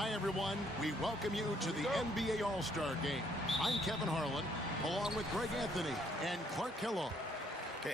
Hi, everyone. We welcome you to the NBA All-Star Game. I'm Kevin Harlan, along with Greg Anthony and Clark Kellogg.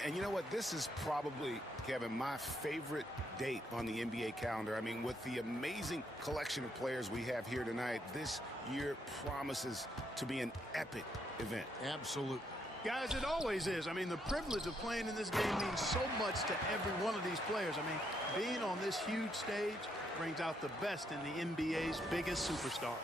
And you know what? This is probably, Kevin, my favorite date on the NBA calendar. I mean, with the amazing collection of players we have here tonight, this year promises to be an epic event. Absolutely. Guys, it always is. I mean, the privilege of playing in this game means so much to every one of these players. I mean, being on this huge stage brings out the best in the NBA's biggest superstars.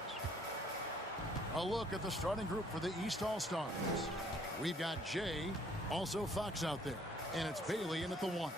A look at the starting group for the East All-Stars. We've got Jay, also Fox out there, and it's Bailey in at the 1.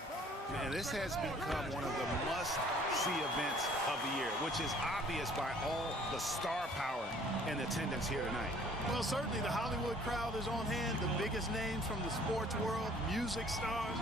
And this has become one of the must-see events of the year, which is obvious by all the star power and attendance here tonight. Well, certainly the Hollywood crowd is on hand, the biggest names from the sports world, music stars.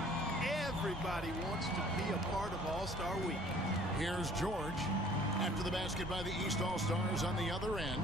Everybody wants to be a part of All-Star Week. Here's George after the basket by the East All-Stars on the other end.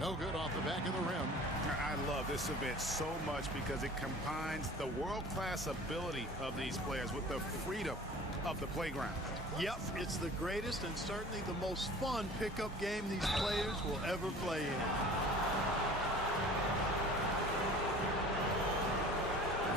No good off the back of the rim. I love this event so much because it combines the world-class ability of these players with the freedom of the playground. Yep, it's the greatest and certainly the most fun pickup game these players will ever play in.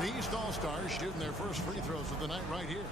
The East All-Stars shooting their first free throws of the night right here.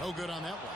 No good on that one.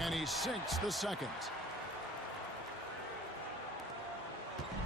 And he sinks the second.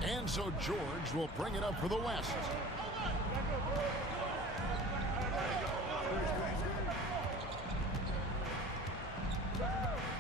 And so George will bring it up for the West.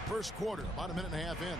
First quarter, about a minute and a half in.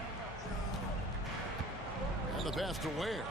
And the pass to Ware.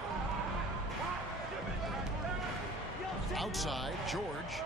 Outside, George.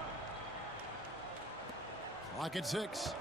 Clock at 6.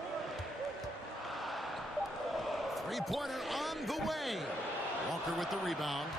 Three-pointer on the way. Walker with the rebound.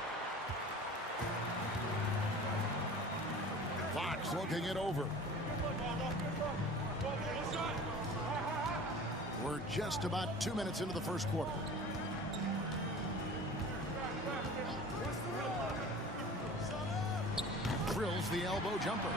Fox looking it over. We're just about 2 minutes into the first quarter. Drills the elbow jumper.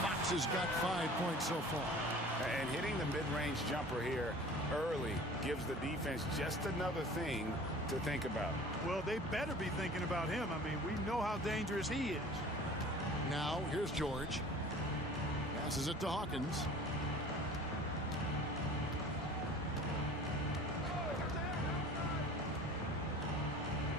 Fox has got 5 points so far. And hitting the mid-range jumper here early gives the defense just another thing to think about. Well, they better be thinking about him. I mean, we know how dangerous he is. Now, here's George. Passes it to Hawkins.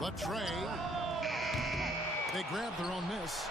The tray. They grab their own miss.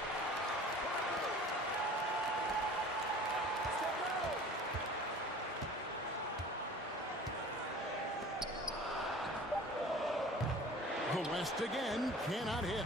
West again, cannot hit.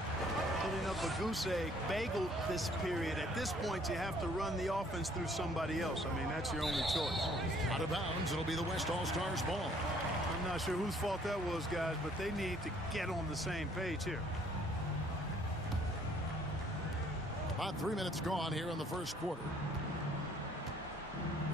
Putting up a goose egg, bagel this period. At this point, you have to run the offense through somebody else. I mean, that's your only choice. Out of bounds, it'll be the West All-Stars ball. I'm not sure whose fault that was, guys, but they need to get on the same page here. About 3 minutes gone here in the first quarter.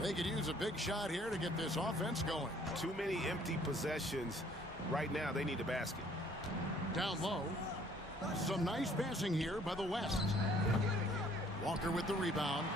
They could use a big shot here to get this offense going. Too many empty possessions. Right now, they need a basket. Down low. Some nice passing here by the West. Walker with the rebound.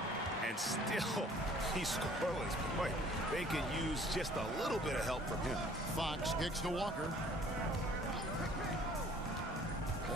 And still, he's scoreless. Boy, they could use just a little bit of help from him. Fox kicks to Walker.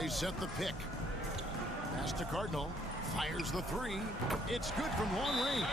They set the pick. Pass to Cardinal. Fires the three. It's good from long range.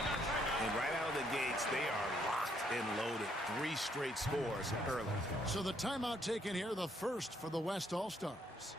And right out of the gates, they are locked and loaded. 3 straight scores early. So the timeout taken here, the first for the West All-Stars.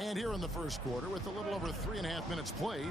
And here in the first quarter, with a little over 3.5 minutes played,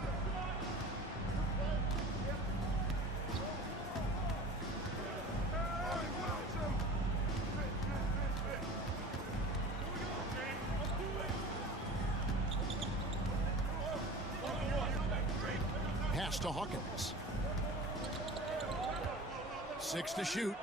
pass to Hawkins. 6 to shoot.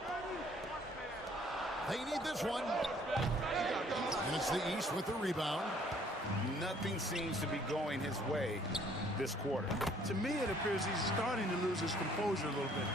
They need this one. And it's the East with the rebound. Nothing seems to be going his way this quarter. To me, it appears he's starting to lose his composure a little bit.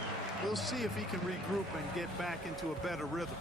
We'll see if he can regroup and get back into a better rhythm.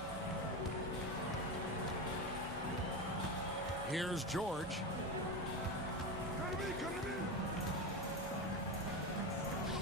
Here's George.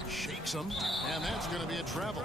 Shakes him, and that's going to be a travel.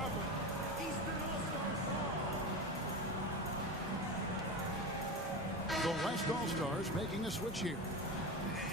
The West All-Stars making a switch here.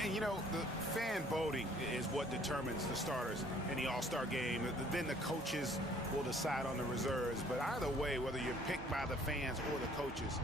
And, you know, the fan voting is what determines the starters in the All-Star game. Then the coaches will decide on the reserves. But either way, whether you're picked by the fans or the coaches,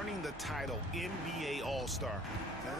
earning the title NBA All-Star,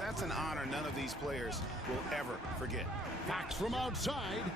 that's an honor none of these players will ever forget. Fox from outside.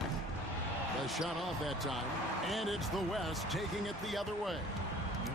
The shot off that time. And it's the West taking it the other way.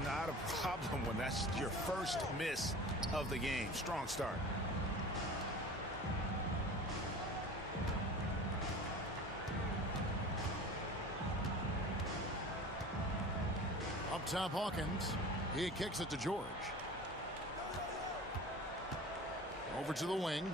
Not a problem when that's your first miss of the game. Strong start. Up top, Hawkins. He kicks it to George. Over to the wing.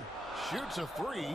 Shoots a three.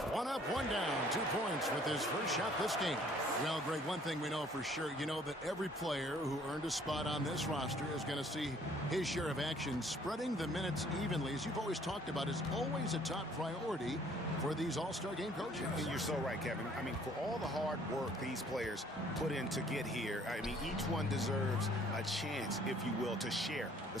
One up, one down. 2 points with his first shot this game. Well, Greg, one thing we know for sure, you know that every player who earned a spot on this roster is going to see his share of action. Spreading the minutes evenly, as you've always talked about, is always a top priority for these All-Star game coaches. And you're so right, Kevin. I mean, for all the hard work these players put in to get here, I mean, each one deserves a chance, if you will, to share the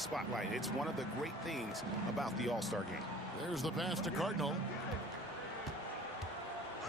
spotlight. It's one of the great things about the All-Star game. There's the pass to Cardinal.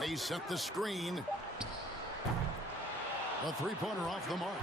They set the screen. A three-pointer off the mark.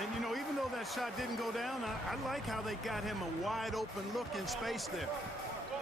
And, you know, even though that shot didn't go down, I like how they got him a wide-open look in space there.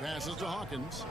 Passes to Hawkins.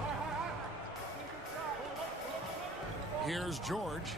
Here's George.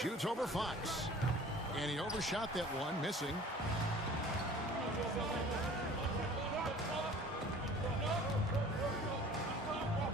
Shoots over Fox. And he overshot that one, missing.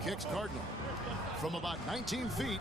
Kicks Cardinal from about 19 feet.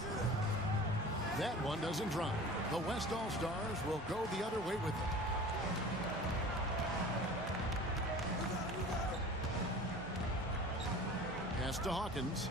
That one doesn't drop. The West All-Stars will go the other way with it. Pass to Hawkins.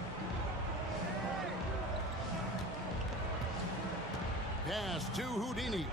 Pass to Houdini.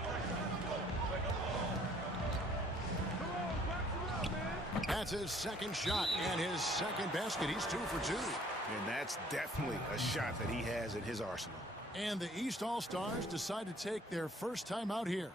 That's his second shot and his second basket. He's 2 for 2. And that's definitely a shot that he has in his arsenal. And the East All-Stars decide to take their first time out here.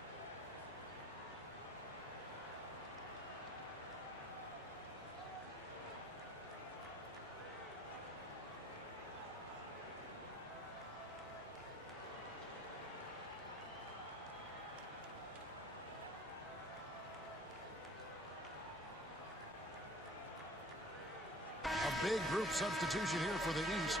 A big group substitution here for the East.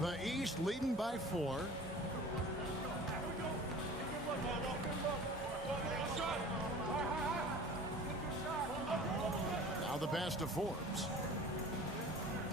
The East leading by 4. Now the pass to Forbes.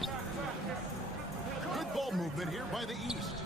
Good ball movement here by the East.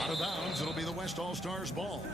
Out of bounds, it'll be the West All-Stars ball.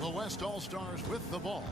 The West All-Stars with the ball.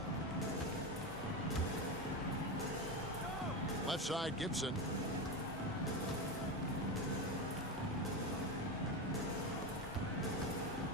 Left side, Gibson.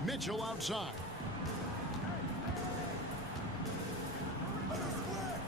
Mitchell outside.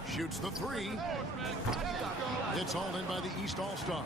Shoots the 3. It's hauled in by the East All-Stars.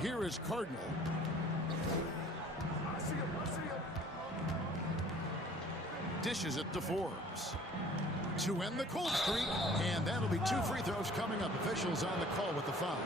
Here is Cardinal. Dishes it to Forbes to end the cold streak, and that'll be 2 free throws coming up. Officials on the call with the foul.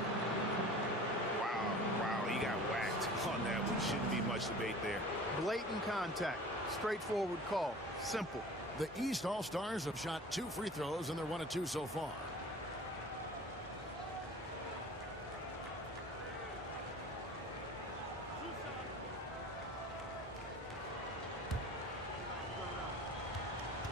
Wow, he got whacked on that one. Shouldn't be much debate there. Blatant contact. Straightforward call. Simple. The East All-Stars have shot 2 free throws, and they're 1 of 2 so far.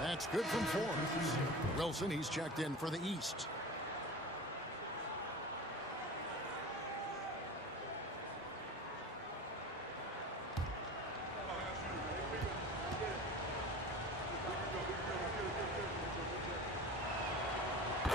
That's good from Forbes. Wilson, he's checked in for the East.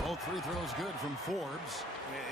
Both free throws good from Forbes.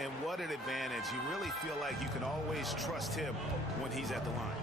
And what an advantage. You really feel like you can always trust him when he's at the line.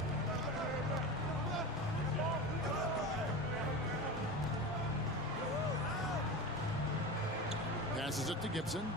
Passes it to Gibson.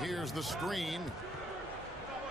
Here's the screen.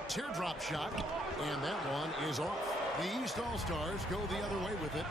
Teardrop shot. And that one is off. The East All-Stars go the other way with it.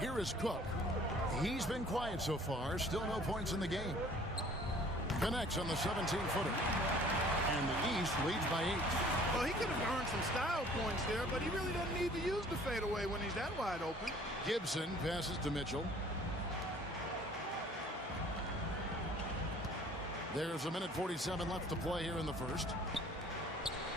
Here is Cook. He's been quiet so far. Still no points in the game. Connects on the 17-footer. And the East leads by 8. Well, he could have earned some style points there, but he really doesn't need to use the fadeaway when he's that wide open. Gibson passes to Mitchell. There's a minute 47 left to play here in the first.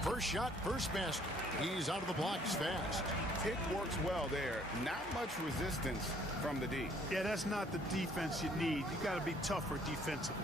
First shot, first basket. He's out of the blocks fast. Pick works well there. Not much resistance from the D. Yeah, that's not the defense you need. You got to be tougher defensively.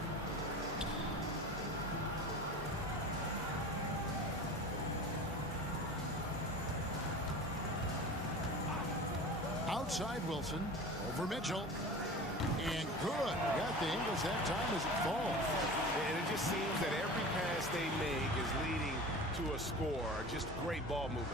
Outside Wilson, over Mitchell, and good. Got the Ingles that time as it falls. And it just seems that every pass they make is leading to a score. Just great ball movement.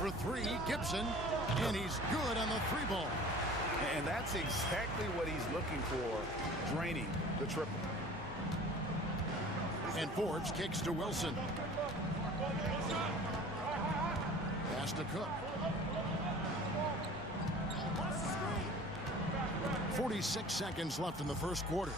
For 3, Gibson, and he's good on the 3-ball. And that's exactly what he's looking for, draining the triple. And Forbes kicks to Wilson. Pass to Cook. 46 seconds left in the first quarter.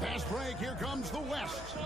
Fast break. Here comes the West.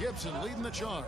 Gibson leading the charge.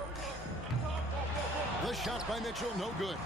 The shot by Mitchell, no good.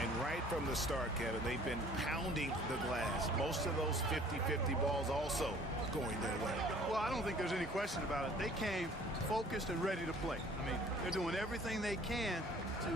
And right from the start, Kevin, they've been pounding the glass. Most of those 50-50 balls also going their way. Well, I don't think there's any question about it. They came focused and ready to play. I mean, they're doing everything they can to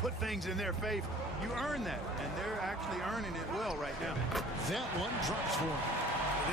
put things in their favor. You earn that, and they're actually earning it well right now. That one drops for him.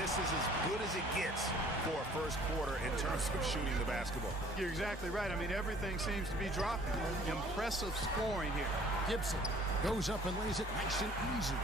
This is as good as it gets for a first quarter in terms of shooting the basketball. You're exactly right. I mean, everything seems to be dropping. Impressive scoring here. Gibson goes up and lays it nice and easy.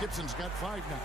Gibson's got 5 now.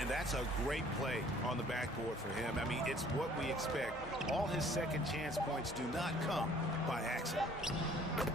And that's a great play on the backboard for him. I mean, it's what we expect. All his second chance points do not come by accident.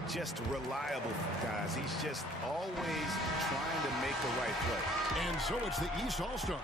Just reliable, guys. He's just always trying to make the right play. And so it's the East All-Stars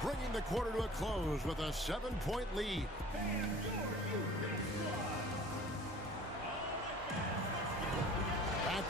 bringing the quarter to a close with a 7-point lead.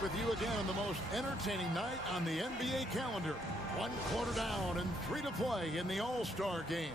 with you again on the most entertaining night on the NBA calendar. 1 quarter down and 3 to play in the All-Star game.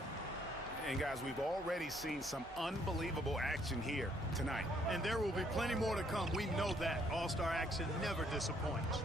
And guys, we've already seen some unbelievable action here tonight. And there will be plenty more to come. We know that. All-Star action never disappoints.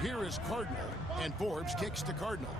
Here is Cardinal, and Forbes kicks to Cardinal.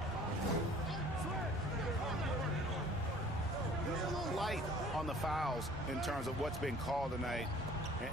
A little light on the fouls in terms of what's been called tonight.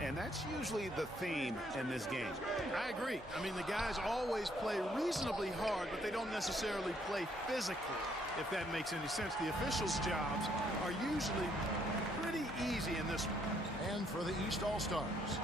And that's usually the theme in this game. I agree. I mean, the guys always play reasonably hard, but they don't necessarily play physically, if that makes any sense. The officials' jobs are usually pretty easy in this one. And for the East All-Stars.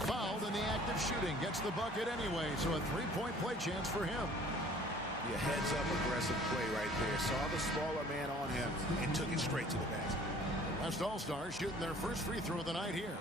Fouled in the act of shooting. Gets the bucket anyway, so a 3-point play chance for him. Yeah, heads-up aggressive play right there. Saw the smaller man on him and took it straight to the basket. West All-Stars shooting their first free throw of the night here.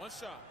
One shot.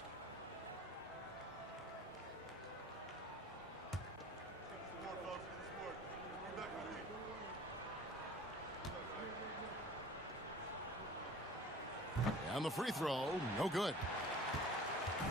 And the free throw, no good.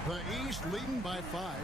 The East leading by 5.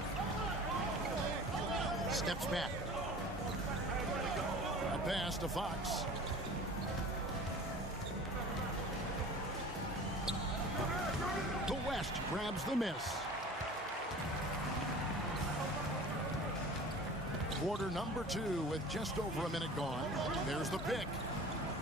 Steps back. A pass to Fox. The West grabs the miss. Quarter number 2 with just over a minute gone. There's the pick.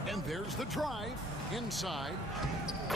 And there's the drive inside.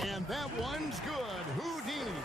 And that one's good. Houdini.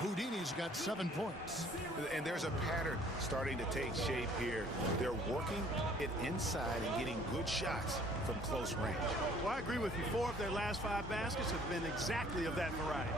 Houdini's got 7 points. And there's a pattern starting to take shape here. They're working it inside and getting good shots from close range. Well, I agree with you. 4 of their last 5 baskets have been exactly of that variety.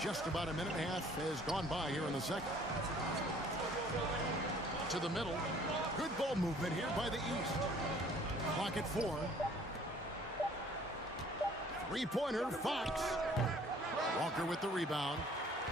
Just about a minute and a half has gone by here in the second. To the middle. Good ball movement here by the East. Clock at 4. 3-pointer, Fox. Walker with the rebound.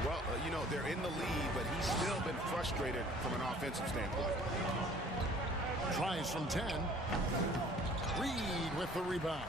Well, you know, they're in the lead, but he's still been frustrated from an offensive standpoint. Tries from 10. Reed with the rebound.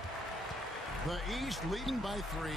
The East leading by 3.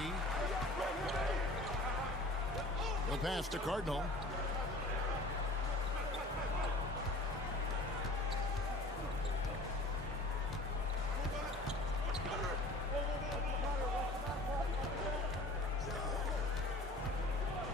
The pass to Cardinal.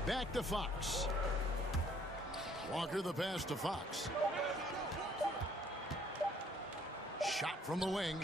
Back to Fox. Walker the pass to Fox. Shot from the wing.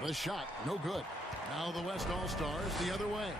The shot, no good. Now the West All-Stars the other way.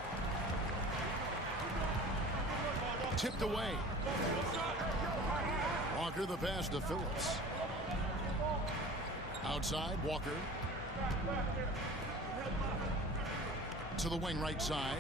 Tipped away. Walker the pass to Phillips. Outside, Walker. To the wing right side.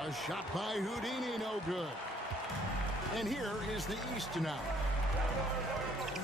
A shot by Houdini, no good. And here is the East now.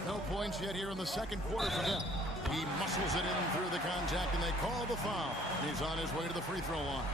No points yet here in the second quarter for them. He muscles it in through the contact, and they call the foul. He's on his way to the free throw line.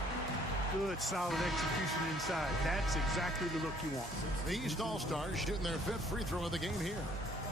Good, solid execution inside. That's exactly the look you want. The East All-Stars shooting their 5th free throw of the game here.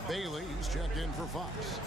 Bailey's checked in for Fox.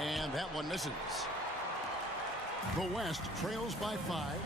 And that one misses. The West trails by 5.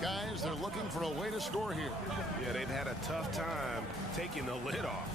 Guys, they're looking for a way to score here. Yeah, they've had a tough time taking the lid off.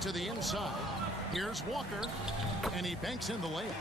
To the inside. Here's Walker. And he banks in the layup.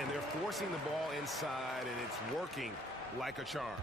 And they're forcing the ball inside, and it's working like a charm.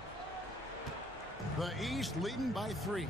The East leading by 3.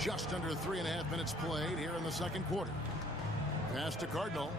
Just under 3.5 minutes played here in the second quarter. Pass to Cardinal.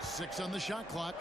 Six on the shot clock.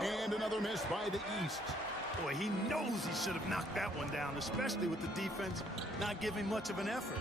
And another miss by the East. Boy, he knows he should have knocked that one down, especially with the defense not giving much of an effort.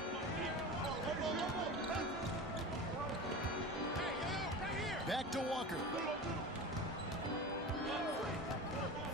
Back to Walker.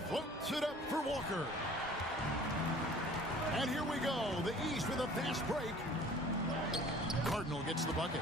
Floats it up for Walker. And here we go. The East with a fast break. Cardinal gets the bucket.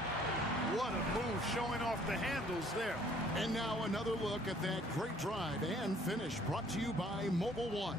What a move, showing off the handles there. And now another look at that great drive and finish, brought to you by Mobile One.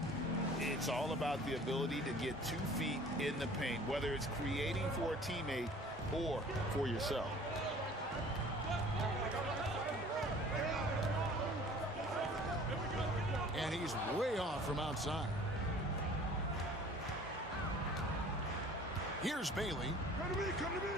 It's all about the ability to get 2 feet in the paint, whether it's creating for a teammate or for yourself. And he's way off from outside. Here's Bailey. Come to me, come to me.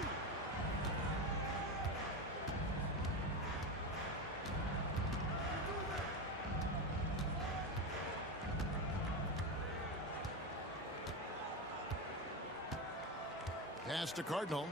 Pass to Cardinal.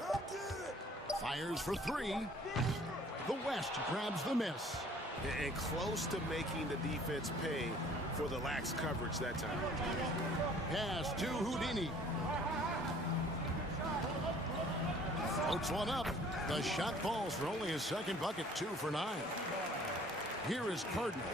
Come get it. Fires for 3. The West grabs the miss. And close to making the defense pay for the lax coverage that time. Pass to Houdini. Floats one up. The shot falls for only his second bucket, 2 for 9. Here is Cardinal.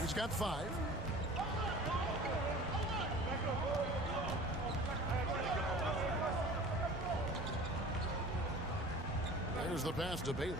He's got 5. There's the pass to Bailey.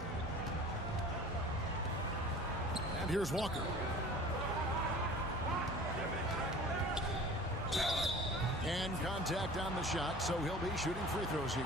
And here's Walker. And contact on the shot, so he'll be shooting free throws here.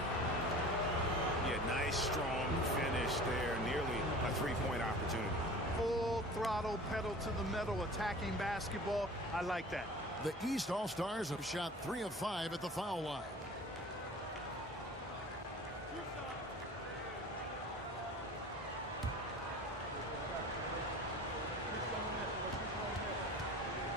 Yeah, nice, strong finish there. Nearly a 3-point opportunity. Full throttle, pedal to the metal, attacking basketball. I like that. The East All-Stars have shot 3 of 5 at the foul line.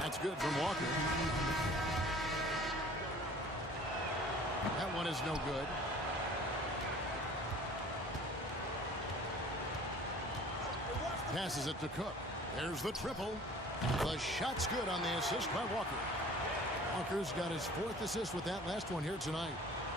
That's good from Walker. That one is no good. Passes it to Cook. There's the triple. The shot's good on the assist by Walker. Walker's got his 4th assist with that last one here tonight.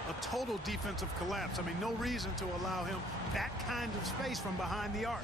A total defensive collapse. I mean, no reason to allow him that kind of space from behind the arc.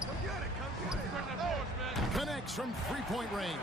Come get it, come get it. Connects from 3-point range.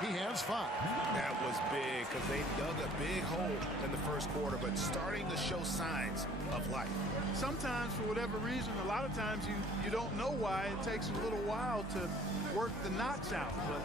He has 5. That was big because they dug a big hole in the first quarter, but starting to show signs of life. Sometimes, for whatever reason, a lot of times you don't know why. It takes a little while to work the knots out, but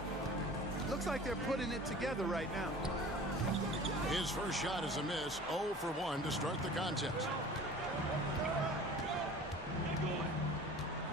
it looks like they're putting it together right now. His first shot is a miss. 0 for 1 to start the contest.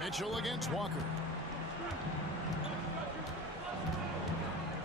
Mitchell against Walker.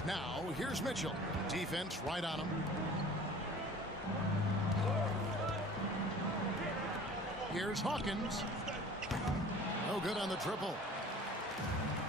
Now, here's Mitchell. Defense right on him. Here's Hawkins. No good on the triple.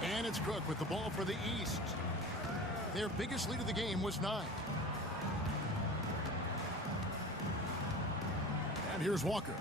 And it's Cook with the ball for the East. Their biggest lead of the game was 9. And here's Walker.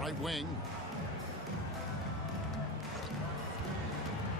Right wing.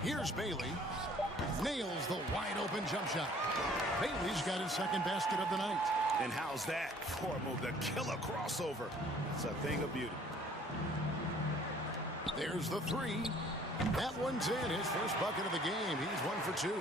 Here's Bailey. Nails the wide open jump shot. Bailey's got his 2nd basket of the night. And how's that for a move? The killer crossover. It's a thing of beauty. There's the 3. That one's in. His first bucket of the game. He's 1 for 2.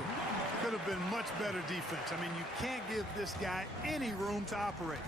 Could have been much better defense. I mean, you can't give this guy any room to operate.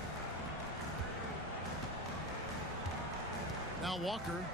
Now Walker.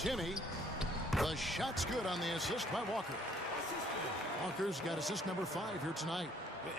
Jimmy. The shot's good on the assist by Walker. Walker's got assist number 5 here tonight.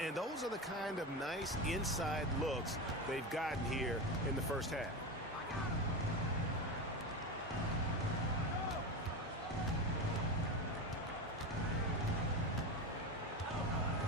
And those are the kind of nice inside looks they've gotten here in the first half.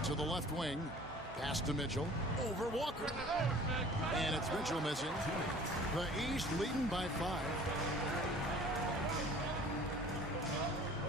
To the left wing. Pass to Mitchell. Over Walker. And it's Mitchell missing. The East leading by 5.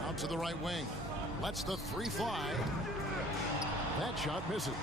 Out to the right wing. Lets the three fly. That shot misses.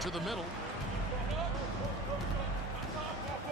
To the middle.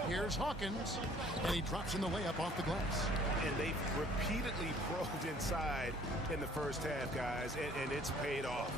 Here's Hawkins, and he drops in the layup off the glass. And they've repeatedly probed inside in the first half, guys, and it's paid off.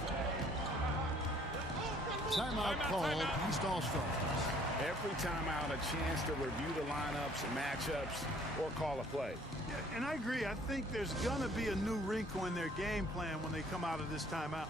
Timeout called East All-Stars. Every timeout, a chance to review the lineups, matchups, or call a play. Yeah, and I agree. I think there's going to be a new wrinkle in their game plan when they come out of this timeout.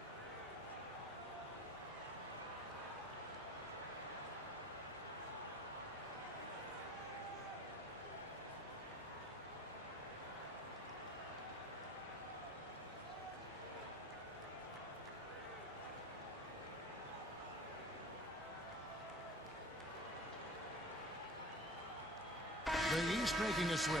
The East making a switch.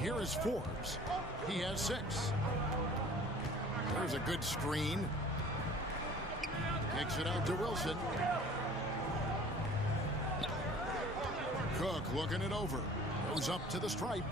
Here is Forbes. He has 6. There's a good screen. Kicks it out to Wilson. Cook looking it over. Goes up to the stripe.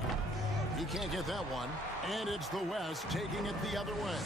He can't get that one. And it's the West taking it the other way.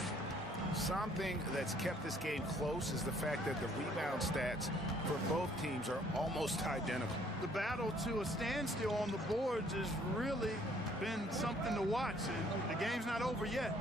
Something that's kept this game close is the fact that the rebound stats for both teams are almost identical. The battle to a standstill on the boards has really been something to watch, and the game's not over yet.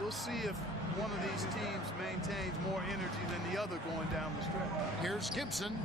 We'll see if one of these teams maintains more energy than the other going down the stretch. Here's Gibson.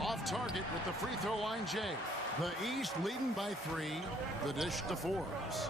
Off target with the free throw line, Jay. The East leading by 3. The dish to Forbes.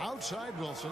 Outside Wilson.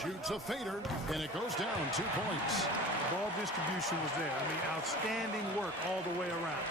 Shoots a fader, and it goes down 2 points. Ball distribution was there. I mean, outstanding work all the way around.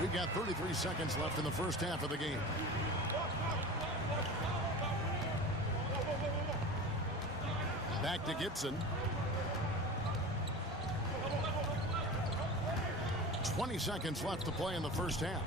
We've got 33 seconds left in the first half of the game. Back to Gibson. 20 seconds left to play in the first half.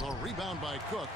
The rebound by Cook.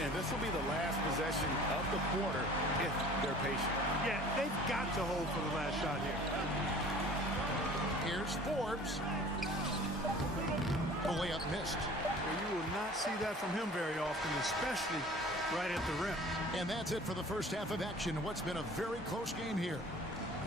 And this will be the last possession of the quarter if they're patient. Yeah, they've got to hold for the last shot here. Here's Forbes. The layup missed. Well, you will not see that from him very often, especially right at the rim. And that's it for the first half of action. What's been a very close game here.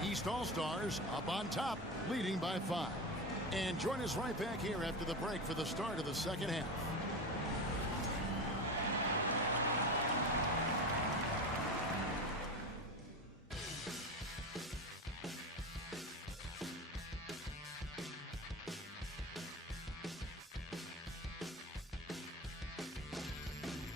The East All-Stars up on top, leading by 5. And join us right back here after the break for the start of the second half.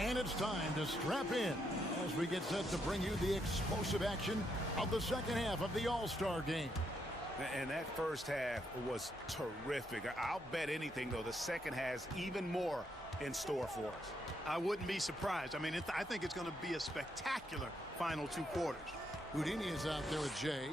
And it's time to strap in as we get set to bring you the explosive action of the second half of the All-Star game. And that first half was terrific. I'll bet anything, though, the second has even more in store for us. I wouldn't be surprised. I mean, I think it's going to be a spectacular final 2 quarters. Houdini is out there with Jay.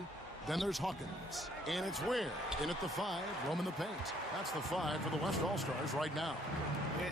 Then there's Hawkins. And it's Ware in at the 5, roaming the paint. That's the 5 for the West All-Stars right now.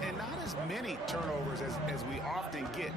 And not as many turnovers as we often get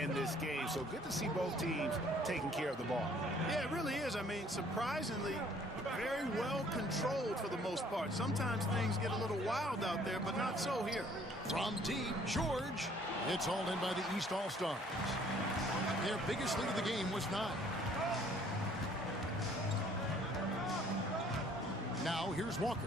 in this game. So good to see both teams taking care of the ball. Yeah, it really is. I mean, surprisingly, very well controlled for the most part. Sometimes things get a little wild out there, but not so here. From deep, George. It's hauled in by the East All-Stars. Their biggest lead of the game was 9. Now here's Walker.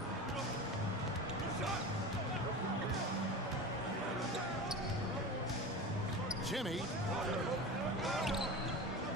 Jimmy.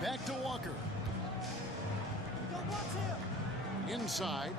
Back to Walker. Inside.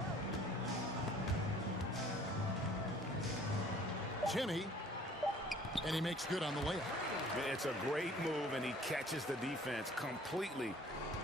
Jimmy. And he makes good on the layup. It's a great move, and he catches the defense completely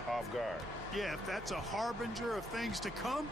off guard. Yeah, if that's a harbinger of things to come,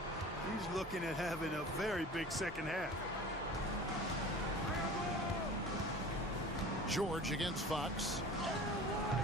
he's looking at having a very big second half. George against Fox.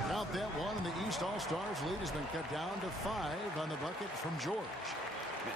Without that one, and the East All-Stars lead has been cut down to 5 on the bucket from George.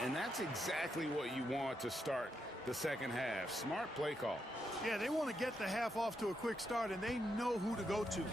And that's exactly what you want to start the second half. Smart play call. Yeah, they want to get the half off to a quick start, and they know who to go to.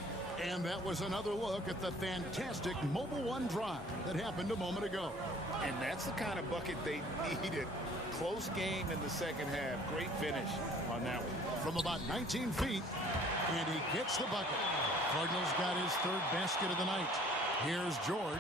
And that was another look at the fantastic Mobile One drive that happened a moment ago. And that's the kind of bucket they needed. Close game in the second half. Great finish on that one. From about 19 feet, and he gets the bucket. Cardinals got his 3rd basket of the night. Here's George.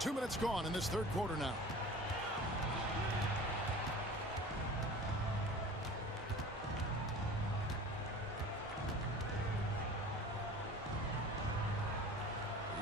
2 minutes gone in this 3rd quarter now.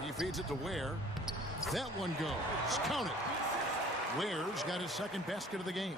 He feeds it to Ware. That one goes. Count it. Ware's got his 2nd basket of the game.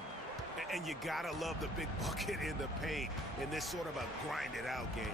And you gotta love the big bucket in the paint in this sort of a grinded-out game.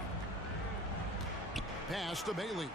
Pass to Bailey.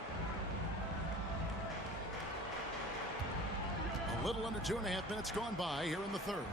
A little under 2.5 minutes gone by here in the 3rd.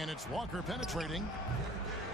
And it's Walker penetrating.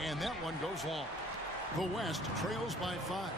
And that one goes long. The West trails by 5.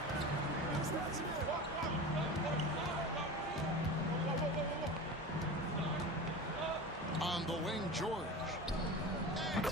On the wing, George.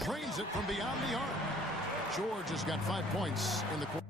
Drains it from beyond the arc. George has got 5 points in the quarter.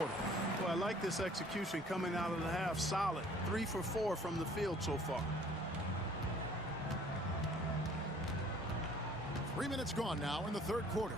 Well, I like this execution coming out of the half. Solid. 3 for 4 from the field so far. 3 minutes gone now in the 3rd quarter.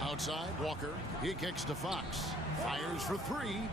Outside, Walker. He kicks to Fox. Fires for 3.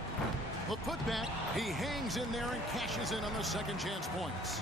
The putback. He hangs in there and cashes in on the second chance points.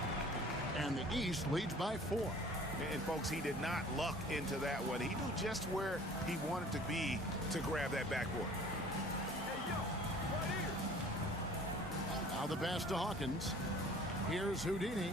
And the East leads by 4. And, folks, he did not luck into that one. He knew just where he wanted to be to grab that backboard. Now the pass to Hawkins. Here's Houdini.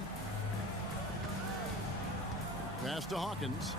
Pass to Hawkins.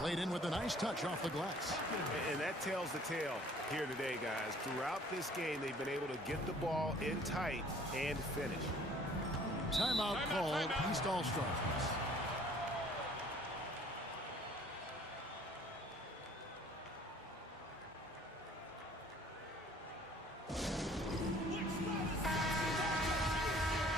Played in with a nice touch off the glass. And that tells the tale here today, guys. Throughout this game, they've been able to get the ball in tight and finish. Timeout called. East All-Stars.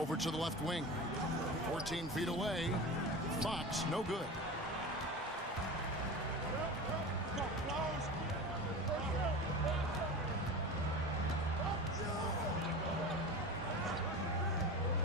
Over to the left wing. 14 feet away. Fox, no good.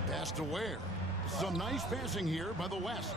Pass to Ware. Some nice passing here by the West.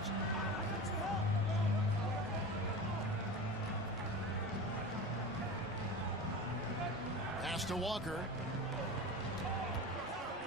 Pass to Walker.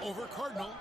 Over Cardinal.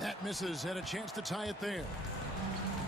That misses. Had a chance to tie it there.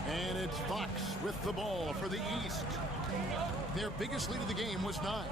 And it's Fox with the ball for the East. Their biggest lead of the game was 9.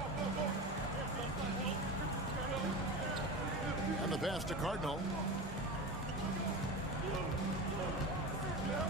And the pass to Cardinal.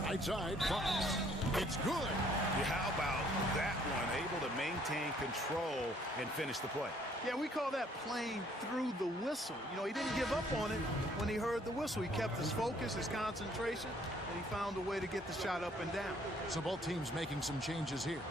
Right side, Fox. It's good. Yeah, how about that one? Able to maintain control and finish the play. Yeah, we call that playing through the whistle. You know, he didn't give up on it when he heard the whistle. He kept his focus, his concentration, and he found a way to get the shot up and down. So both teams making some changes here.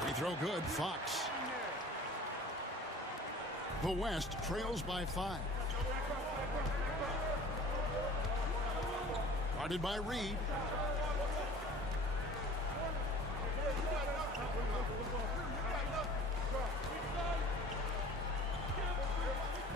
Free throw good, Fox. The West trails by 5. Guarded by Reed.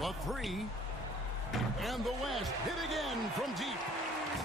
The 3. And the West hit again from deep.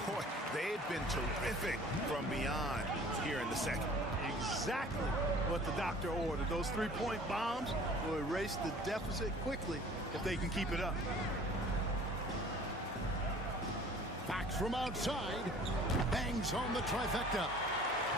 Boy, they've been terrific from beyond here in the second. Exactly what the doctor ordered. Those 3-point bombs will erase the deficit quickly if they can keep it up. Fox from outside bangs home the trifecta.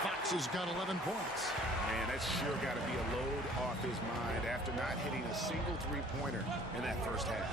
Fox has got 11 points. Man, that's sure got to be a load off his mind after not hitting a single 3-pointer in that first half.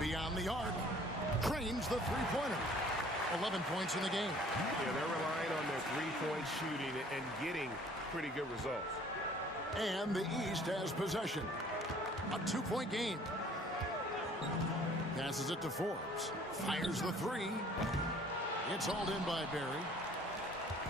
Beyond the arc, trains the 3-pointer. 11 points in the game. Yeah, they're relying on their 3-point shooting and getting pretty good results. And the East has possession. A 2-point game. Passes it to Forbes. Fires the 3. It's hauled in by Barry.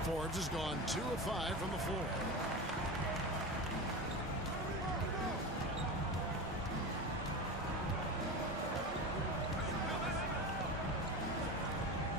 Forbes has gone 2 of 5 from the floor.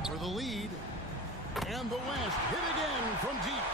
For the lead. And the West hit again from deep.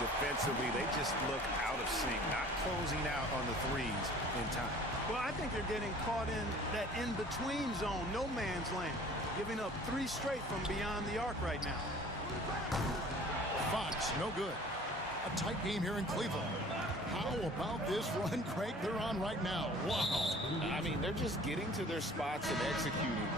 Defensively, they just look out of sync, not closing out on the threes in time. Well, I think they're getting caught in that in-between zone, no man's land, giving up 3 straight from beyond the arc right now. Fox, no good. A tight game here in Cleveland. How about this run, Craig, they're on right now? Wow. I mean, they're just getting to their spots and executing,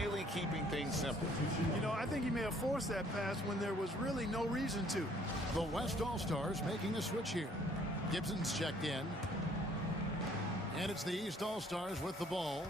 really keeping things simple. You know, I think he may have forced that pass when there was really no reason to. The West All-Stars making a switch here. Gibson's checked in. And it's the East All-Stars with the ball.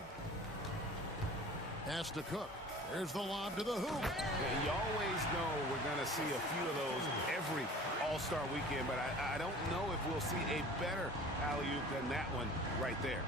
Pass to Cook. There's the lob to the hoop. Yeah, you always know we're going to see a few of those every All-Star weekend, but I don't know if we'll see a better alley-oop than that one right there.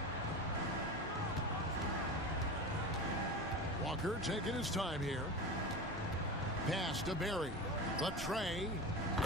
Walker taking his time here. Pass to Barry. The tray.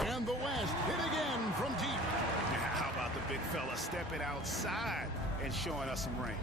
And the West hit again from deep. How about the big fella stepping outside and showing us some range?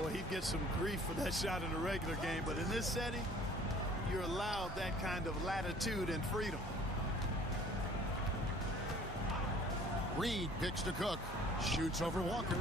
Boy, he'd get some grief for that shot in a regular game, but in this setting, you're allowed that kind of latitude and freedom. Reed picks to Cook. Shoots over Walker.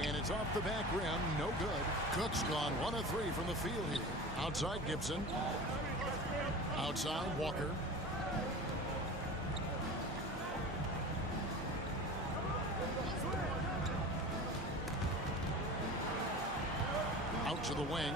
And it's off the back rim. No good. Cook's gone 1 of 3 from the field here. Outside Gibson. Outside Walker. Out to the wing.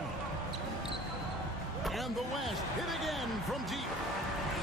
And the West hit again from deep.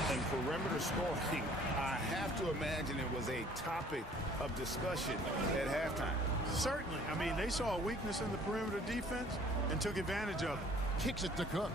And perimeter scoring, I have to imagine it was a topic of discussion at halftime. Certainly. I mean, they saw a weakness in the perimeter defense and took advantage of it. Kicks it to Cook.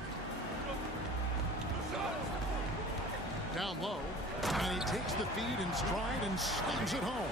Down low. And he takes the feed in stride and slams it home.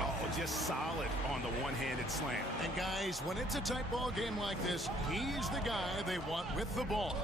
Oh, just solid on the one-handed slam. And guys, when it's a tight ball game like this, he's the guy they want with the ball.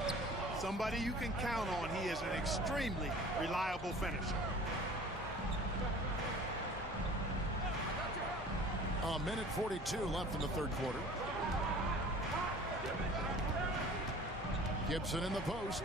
Somebody you can count on. He is an extremely reliable finisher. A minute 42 left in the third quarter. Gibson in the post.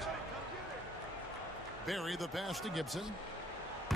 Barry the pass to Gibson.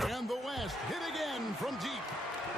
And the West hit again from deep.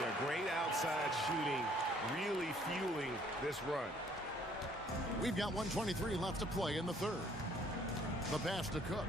Yeah, great outside shooting, really fueling this run. We've got 1:23 left to play in the third. The pass to Cook.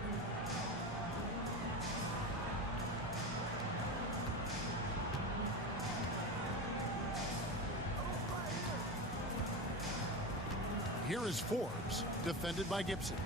Here is Forbes, defended by Gibson.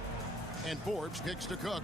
And Forbes kicks to Cook.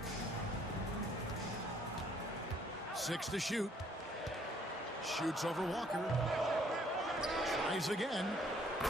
6 to shoot. Shoots over Walker. Tries again.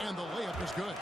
And the layup is good.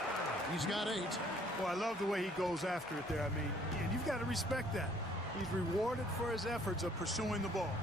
He's got 8. Well, I love the way he goes after it there. I mean, you've got to respect that. He's rewarded for his efforts of pursuing the ball.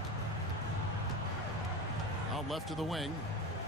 Out left to the wing.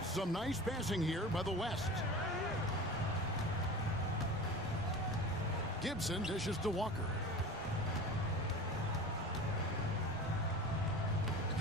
Some nice passing here by the West. Gibson dishes to Walker.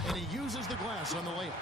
And he uses the glass on the layup.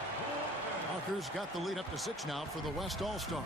Walker's got the lead up to 6 now for the West All-Stars.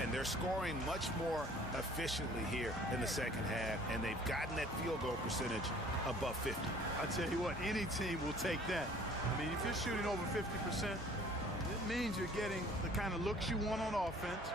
And they're scoring much more efficiently here in the second half, and they've gotten that field goal percentage above 50. I tell you what, any team will take that. I mean, if you're shooting over 50%, it means you're getting the kind of looks you want on offense,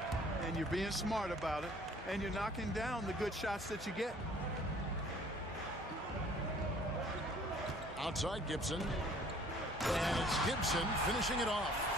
and you're being smart about it, and you're knocking down the good shots that you get. Outside Gibson. And it's Gibson finishing it off.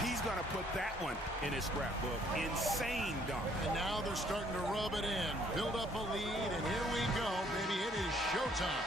He's going to put that one in his scrapbook. Insane dunk. And now they're starting to rub it in. Build up a lead, and here we go, baby. It is showtime.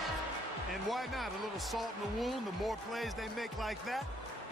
And why not? A little salt in the wound. The more plays they make like that,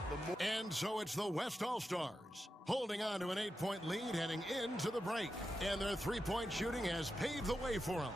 the more. And so it's the West All-Stars holding on to an 8-point lead heading into the break. And their three-point shooting has paved the way for them.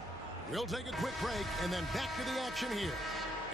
We'll take a quick break and then back to the action here.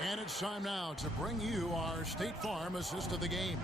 And it's time now to bring you our State Farm assist of the game.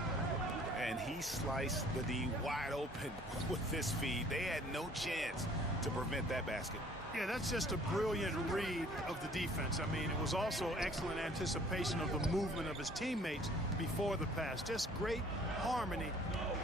And he sliced the D wide open with this feed. They had no chance to prevent that basket. Yeah, that's just a brilliant read of the defense. I mean, it was also excellent anticipation of the movement of his teammates before the pass. Just great harmony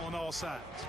on all sides.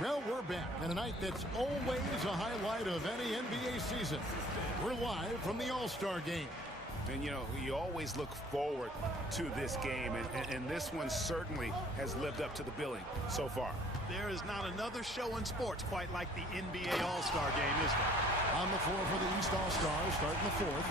Well, we're back in a night that's always a highlight of any NBA season. We're live from the All-Star game. And, you know, you always look forward to this game, and this one certainly has lived up to the billing so far. There is not another show in sports quite like the NBA All-Star game, is there? On the floor for the East All-Stars, starting the fourth.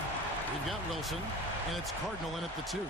We've got Wilson, and it's Cardinal in at the 2.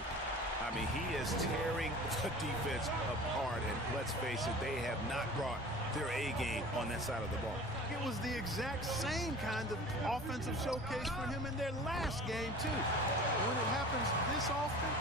I mean, he is tearing the defense apart, and let's face it, they have not brought their A game on that side of the ball. It was the exact same kind of offensive showcase for him in their last game, too. When it happens this often,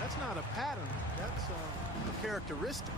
that's not a pattern. That's a characteristic.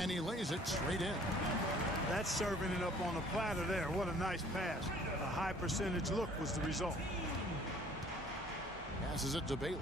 And he lays it straight in. That's serving it up on a platter there. What a nice pass. A high percentage look was the result. Passes it to Bailey.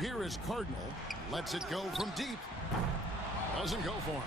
Here is Cardinal. Lets it go from deep. Doesn't go for him.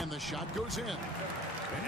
And the shot goes in.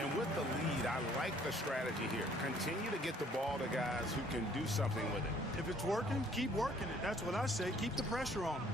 And with the lead, I like the strategy here. Continue to get the ball to guys who can do something with it. If it's working, keep working it. That's what I say. Keep the pressure on them.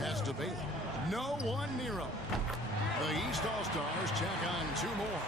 Pass to Bailey. No one near him. The East All-Stars check on 2 more.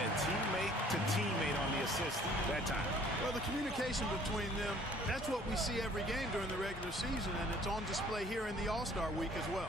And teammate to teammate on the assist that time. Well, the communication between them, that's what we see every game during the regular season, and it's on display here in the All-Star week as well.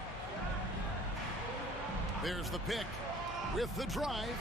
There's the pick with the drive.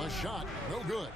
The shot, no good.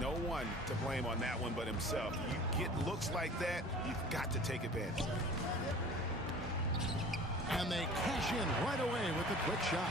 No one to blame on that one but himself. You get looks like that, you've got to take advantage. And they cash in right away with a quick shot.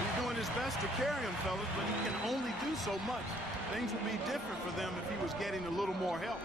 He's doing his best to carry him, fellas, but he can only do so much. Things would be different for them if he was getting a little more help.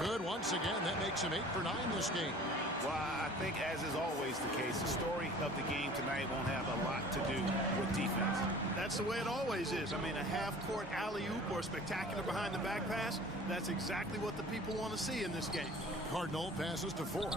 Good once again. That makes him 8 for 9 this game. Well, I think, as is always the case, the story of the game tonight won't have a lot to do with defense. That's the way it always is. I mean, a half-court alley-oop or a spectacular behind-the-back pass, that's exactly what the people want to see in this game. Cardinal passes to Forbes.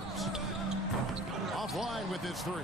Offline with his 3.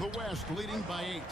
The West leading by 8.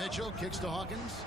Mitchell kicks to Hawkins.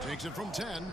Takes it from 10.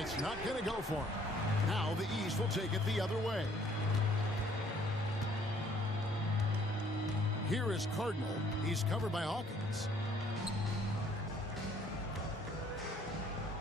It's not going to go for him. Now the East will take it the other way. Here is Cardinal. He's covered by Hawkins.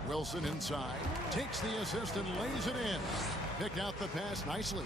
Wilson inside. Takes the assist and lays it in. Picked out the pass nicely.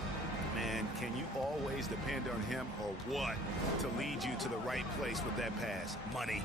Man, can you always depend on him or what to lead you to the right place with that pass? Money.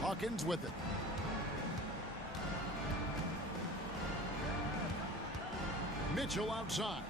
Hawkins with it. Mitchell outside.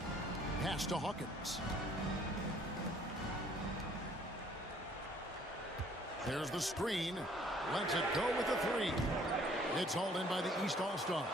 Pass to Hawkins. There's the screen. Lets it go with the 3. It's hauled in by the East All-Stars.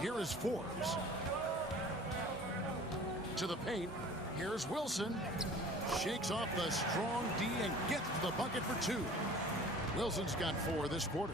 Here is Forbes. To the paint. Here's Wilson. Shakes off the strong D and gets the bucket for 2. Wilson's got 4 this quarter.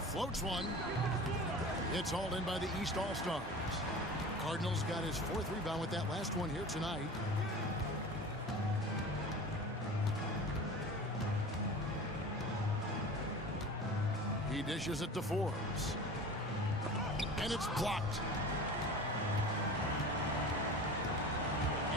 Floats one. It's hauled in by the East All-Stars. Cardinals got his 4th rebound with that last one here tonight. He dishes it to Forbes. And it's blocked.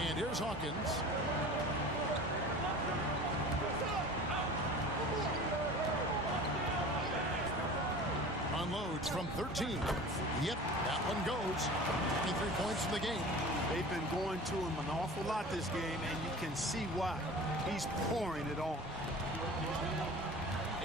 And here's Hawkins. Unloads from 13. Yep, that one goes. 23 points in the game. They've been going to him an awful lot this game, and you can see why. He's pouring it on.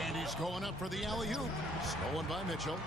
And he's going up for the alley-oop. Stolen by Mitchell.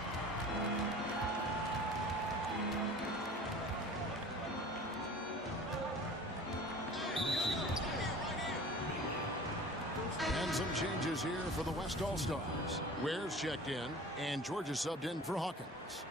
And some changes here for the West All-Stars. Ware's checked in, and George is subbed in for Hawkins.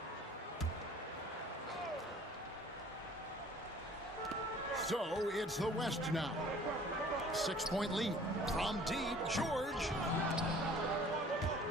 So it's the West now. 6-point lead from deep. George.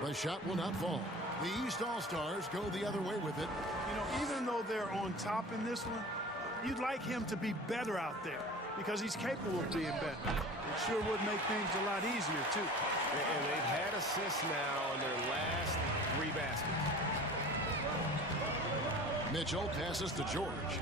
The shot will not fall. The East All-Stars go the other way with it. You know, even though they're on top in this one, you'd like him to be better out there because he's capable of being better. It sure would make things a lot easier, too. And they've had assists now on their last 3 baskets. Mitchell passes to George.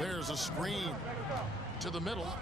There's a screen to the middle.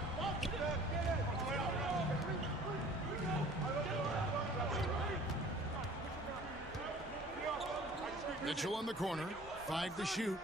Mitchell in the corner. 5 to shoot.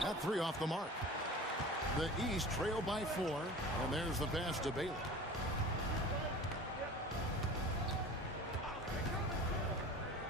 That 3 off the mark. The East trail by 4. And there's the pass to Bailey.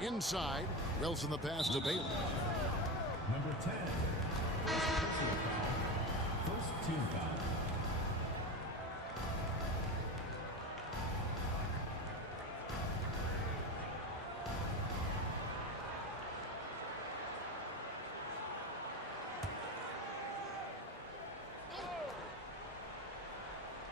Inside. Wilson the pass to Bailey. Number 10. First team foul.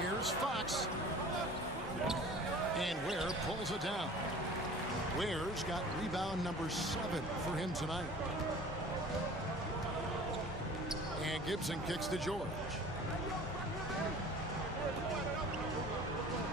Here's Fox. And Ware pulls it down. Ware's got rebound number 7 for him tonight. And Gibson kicks to George.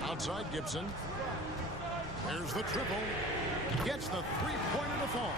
Outside Gibson. There's the triple. Gets the 3-pointer to fall.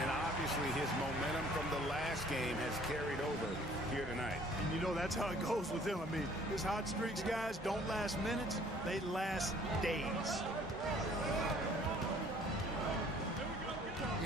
And obviously his momentum from the last game has carried over here tonight. And you know that's how it goes with him. I mean, his hot streaks, guys, don't last minutes. They last days.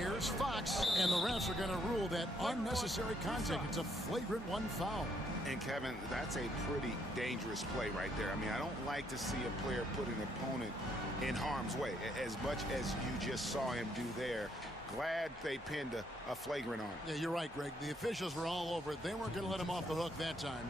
Here's Fox, and the refs are going to rule that unnecessary contact. It's a flagrant one foul. And, Kevin, that's a pretty dangerous play right there. I mean, I don't like to see a player put an opponent in harm's way, as much as you just saw him do there. Glad they pinned a flagrant on him. Yeah, you're right, Greg. The officials were all over it. They weren't going to let him off the hook that time.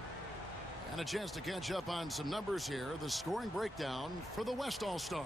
And a chance to catch up on some numbers here. The scoring breakdown for the West All-Stars.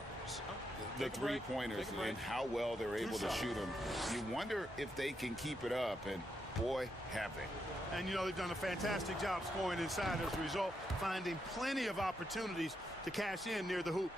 The three-pointers and how well they're able to shoot them. You wonder if they can keep it up, and boy, have they. And, you know, they've done a fantastic job scoring inside as a result, finding plenty of opportunities to cash in near the hoop.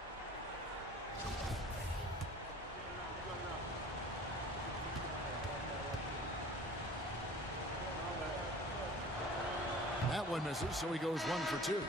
That one misses, so he goes 1 for 2.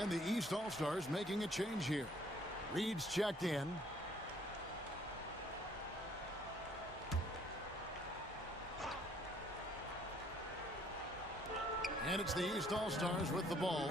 And the East All-Stars making a change here. Reed's checked in. And it's the East All-Stars with the ball.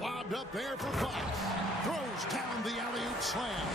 Lobbed up there for Fox. Throws down the alley-oop slam.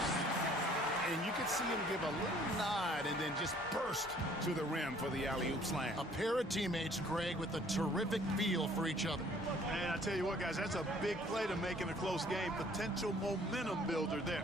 And you could see him give a little nod and then just burst to the rim for the alley-oop slam. A pair of teammates, Greg, with a terrific feel for each other. And I tell you what, guys, that's a big play to make in a close game. Potential momentum builder there.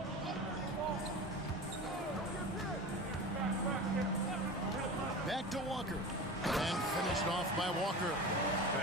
Back to Walker. And finished off by Walker.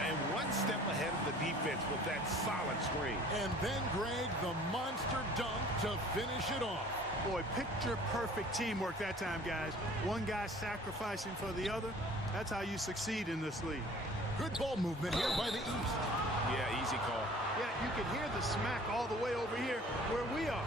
And one step ahead of the defense with that solid screen. And then, Greg, the monster dunk to finish it off. Boy, picture-perfect teamwork that time, guys. One guy sacrificing for the other. That's how you succeed in this league. Good ball movement here by the East. Yeah, easy call. Yeah, you can hear the smack all the way over here where we are.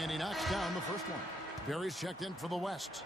And he knocks down the first one. Berry's checked in for the West.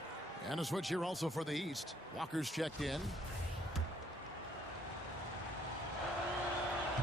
And a switch here also for the East. Walker's checked in.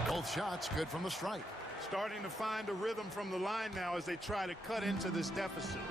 Both shots good from the stripe. Starting to find a rhythm from the line now as they try to cut into this deficit.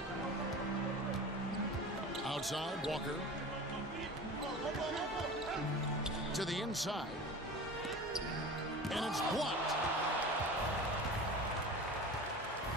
Outside, Walker. To the inside. And it's blocked.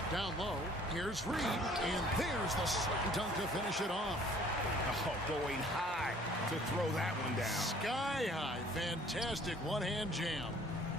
Down low, here's Reed, and there's the slam dunk to finish it off. Oh, going high to throw that one down. Sky high, fantastic one-hand jam.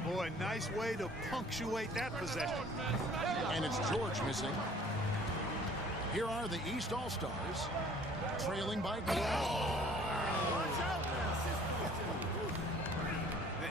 Boy, nice way to punctuate that possession. And it's George missing. Here are the East All-Stars, trailing by 12.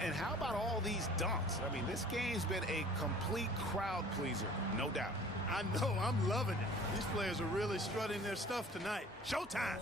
And how about all these dunks? I mean, this game's been a complete crowd pleaser, no doubt. I know, I'm loving it. These players are really strutting their stuff tonight. Showtime!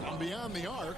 From beyond the arc,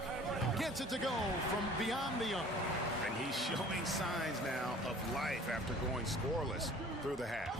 gets it to go from beyond the arc. And he's showing signs now of life after going scoreless through the half.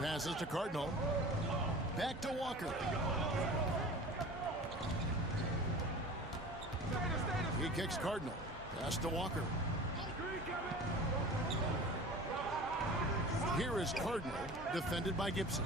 Passes to Cardinal. Back to Walker. He kicks Cardinal. Pass to Walker. Here is Cardinal, defended by Gibson.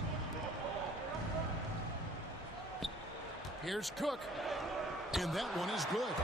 Here's Cook. And that one is good.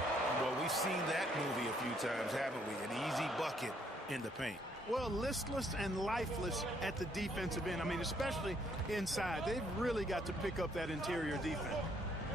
Well, we've seen that movie a few times, haven't we? An easy bucket in the paint. Well, listless and lifeless at the defensive end. I mean, especially inside. They've really got to pick up that interior defense.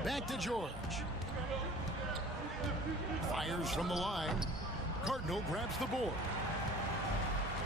Back to George. Fires from the line. Cardinal grabs the board.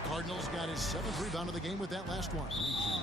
Cardinal's got his 7th rebound of the game with that last one.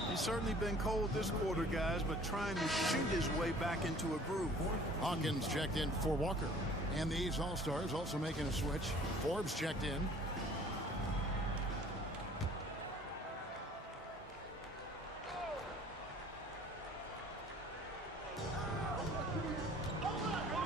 He's certainly been cold this quarter, guys, but trying to shoot his way back into a groove. Hawkins checked in for Walker. And the East All-Stars also making a switch. Forbes checked in.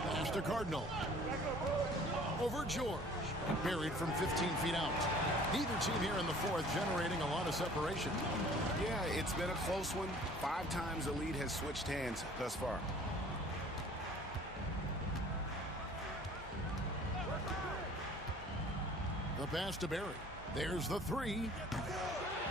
Pass to Cardinal. Over George. Buried from 15 feet out. Neither team here in the fourth generating a lot of separation. Yeah, it's been a close one. 5 times the lead has switched hands thus far. The pass to Berry. There's the 3.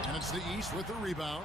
And it's the East with the rebound.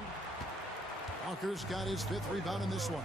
Walker's got his 5th rebound in this one.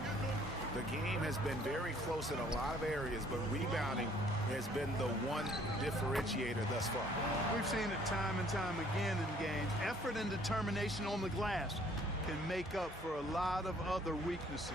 The game has been very close in a lot of areas, but rebounding has been the one differentiator thus far. We've seen it time and time again in games. Effort and determination on the glass can make up for a lot of other weaknesses.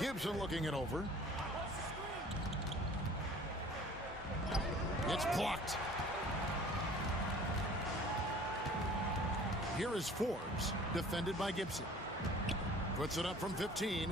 Gibson looking it over. It's blocked. Here is Forbes, defended by Gibson. Puts it up from 15.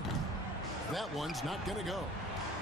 That one's not going to go.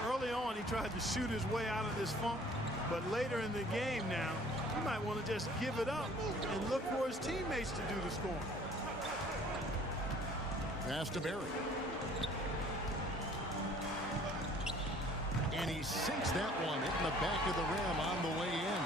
Early on, he tried to shoot his way out of this funk, but later in the game now, he might want to just give it up and look for his teammates to do the scoring. Pass to Barry. And he sinks that one in the back of the rim on the way in.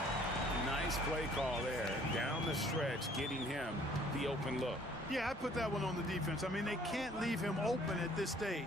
Nice play call there. Down the stretch, getting him the open look. Yeah, I put that one on the defense. I mean, they can't leave him open at this stage.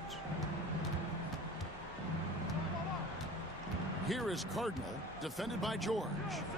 Here is Cardinal, defended by George.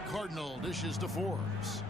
Cardinal dishes to Forbes.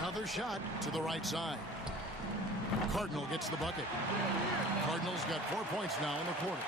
Another shot to the right side. Cardinal gets the bucket. Cardinals got 4 points now in the quarter.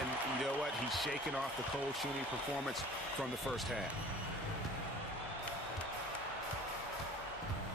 And you know what? He's shaking off the cold shooting performance from the first half.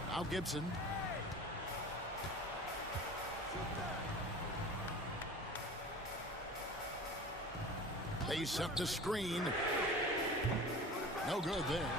Now Gibson. They set the screen. No good there.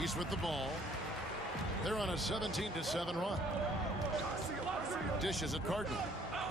He's with the ball. They're on a 17-7 run. Dishes at Cardinal.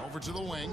Over to the wing.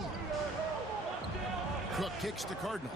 Cook kicks to Cardinal.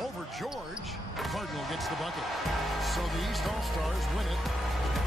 Over George. Cardinal gets the bucket. So the East All-Stars win it.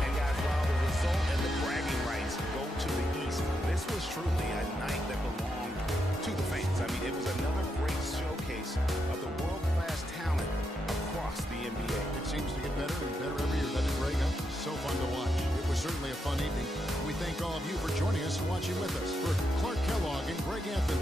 And guys, while the result and the bragging rights go to the East, this was truly a night that belonged to the fans. I mean, it was another great showcase of the world-class talent across the NBA. It seems to get better and better every year, doesn't it, Greg? So fun to watch. It was certainly a fun evening. We thank all of you for joining us and watching with us. For Clark Kellogg and Greg Anthony,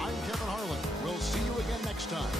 I'm Kevin Harlan. We'll see you again next time.